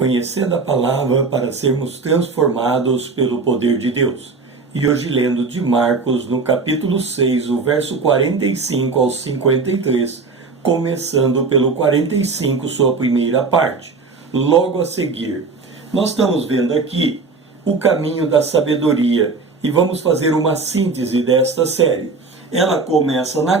conhecendo a palavra para sermos transformados pelo poder de Deus. E hoje lendo de Marcos, no capítulo 6, o verso 45 ao 53, começando pelo 45, sua primeira parte. Logo a seguir, nós estamos vendo aqui o caminho da sabedoria e vamos fazer uma síntese desta série. Ela começa na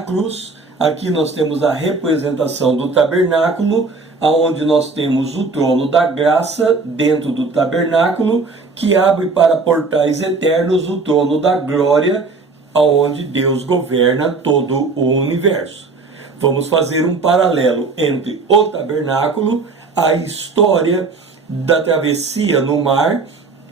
cruz. Aqui nós temos a representação do tabernáculo, onde nós temos o trono da graça dentro do tabernáculo, que abre para portais eternos o trono da glória, onde Deus governa todo o universo. Vamos fazer um paralelo entre o tabernáculo, a história da travessia no mar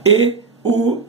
e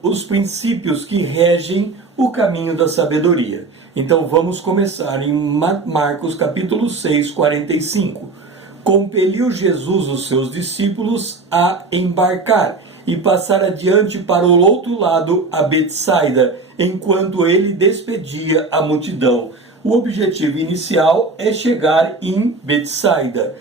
os princípios que regem o caminho da sabedoria. Então vamos começar em Marcos capítulo 6, 45. Compeliu Jesus os seus discípulos a embarcar e passar adiante para o outro lado, a Betsaida, enquanto ele despedia a multidão. O objetivo inicial é chegar em Betsaida.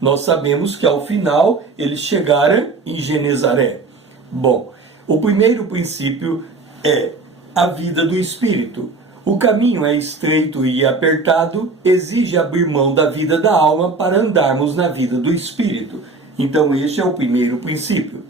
Nós sabemos que ao final eles chegaram em Genezaré. Bom, o primeiro princípio é a vida do Espírito. O caminho é estreito e apertado, exige abrir mão da vida da alma para andarmos na vida do Espírito. Então este é o primeiro princípio.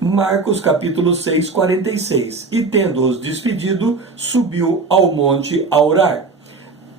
Marcos capítulo 6, 46. E tendo-os despedido, subiu ao monte a orar.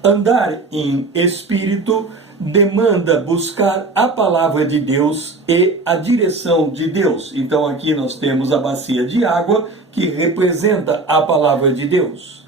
Andar em Espírito demanda buscar a palavra de Deus e a direção de Deus. Então aqui nós temos a bacia de água que representa a palavra de Deus.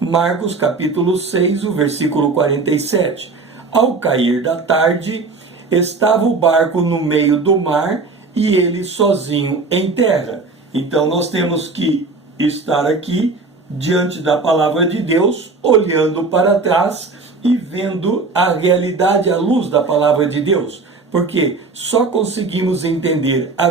Marcos capítulo 6, o versículo 47. Ao cair da tarde, estava o barco no meio do mar e ele sozinho em terra. Então nós temos que estar aqui diante da palavra de Deus, olhando para trás e vendo a realidade à luz da palavra de Deus. Porque só conseguimos entender a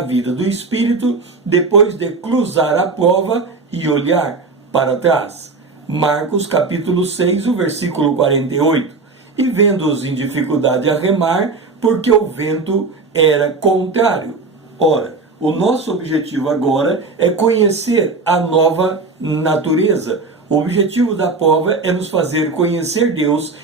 vida do Espírito depois de cruzar a prova e olhar para trás. Marcos capítulo 6, o versículo 48. E vendo-os em dificuldade a remar, porque o vento era contrário. Ora, o nosso objetivo agora é conhecer a nova natureza. O objetivo da prova é nos fazer conhecer Deus,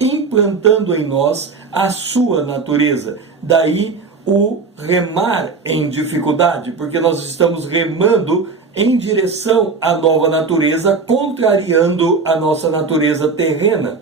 implantando em nós a sua natureza. Daí o remar em dificuldade, porque nós estamos remando em direção à nova natureza, contrariando a nossa natureza terrena.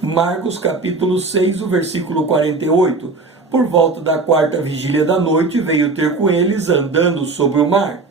Marcos capítulo 6, o versículo 48. Por volta da quarta vigília da noite, veio ter com eles andando sobre o mar.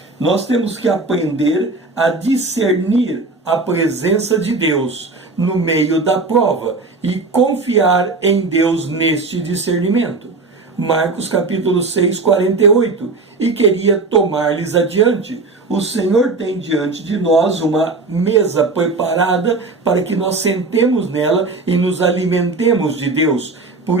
Nós temos que aprender a discernir a presença de Deus no meio da prova e confiar em Deus neste discernimento. Marcos capítulo 6, 48. E queria tomar-lhes adiante. O Senhor tem diante de nós uma mesa preparada para que nós sentemos nela e nos alimentemos de Deus. Por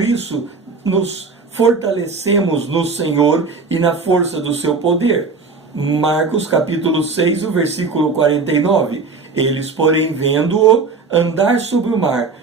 isso, nos fortalecemos no Senhor e na força do seu poder. Marcos capítulo 6, o versículo 49. Eles, porém, vendo-o andar sobre o mar,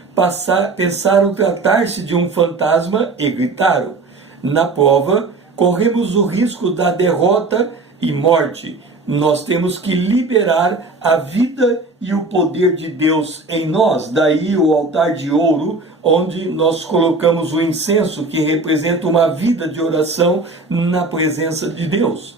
pensaram tratar-se de um fantasma e gritaram. Na prova, corremos o risco da derrota e morte. Nós temos que liberar a vida e o poder de Deus em nós. Daí o altar de ouro, onde nós colocamos o incenso, que representa uma vida de oração na presença de Deus.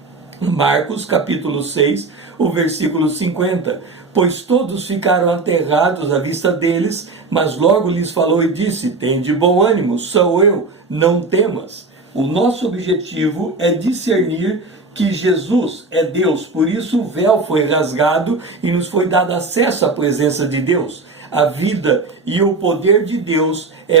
Marcos capítulo 6, o versículo 50. Pois todos ficaram aterrados à vista deles, mas logo lhes falou e disse: tende bom ânimo, sou eu, não temas. O nosso objetivo é discernir que Jesus é Deus, por isso o véu foi rasgado e nos foi dado acesso à presença de Deus. A vida e o poder de Deus é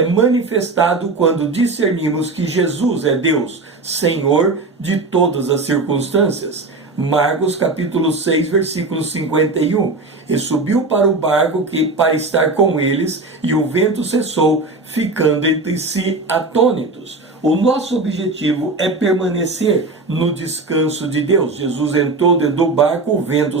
manifestado quando discernimos que Jesus é Deus, Senhor de todas as circunstâncias. Marcos capítulo 6, versículo 51. E subiu para o barco para estar com eles, e o vento cessou, ficando entre si atônitos. O nosso objetivo é permanecer no descanso de Deus. Jesus entrou dentro do barco, o vento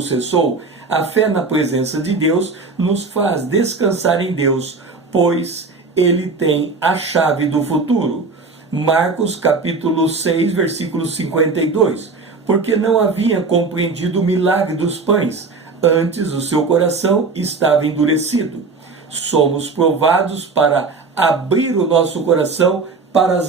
cessou. A fé na presença de Deus nos faz descansar em Deus, pois Ele tem a chave do futuro. Marcos capítulo 6, versículo 52. Porque não havia compreendido o milagre dos pães, antes o seu coração estava endurecido. Somos provados para abrir o nosso coração para as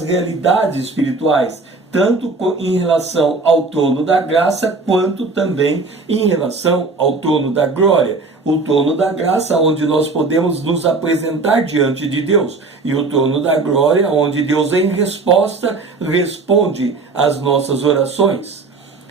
realidades espirituais, tanto em relação ao trono da graça, quanto também em relação ao trono da glória. O trono da graça, onde nós podemos nos apresentar diante de Deus, e o trono da glória, onde Deus, em resposta, responde às nossas orações.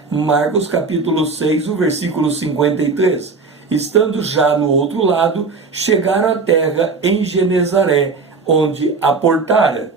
Marcos capítulo 6, o versículo 53. Estando já no outro lado, chegaram à terra em Genezaré, onde aportara.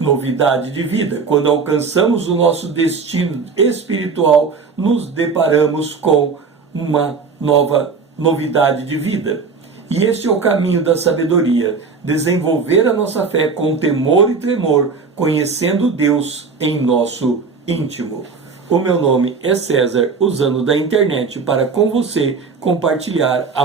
Novidade de vida. Quando alcançamos o nosso destino espiritual, nos deparamos com uma nova novidade de vida. E este é o caminho da sabedoria: desenvolver a nossa fé com temor e tremor, conhecendo Deus em nosso íntimo. O meu nome é César, usando da internet para com você compartilhar a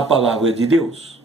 palavra de Deus.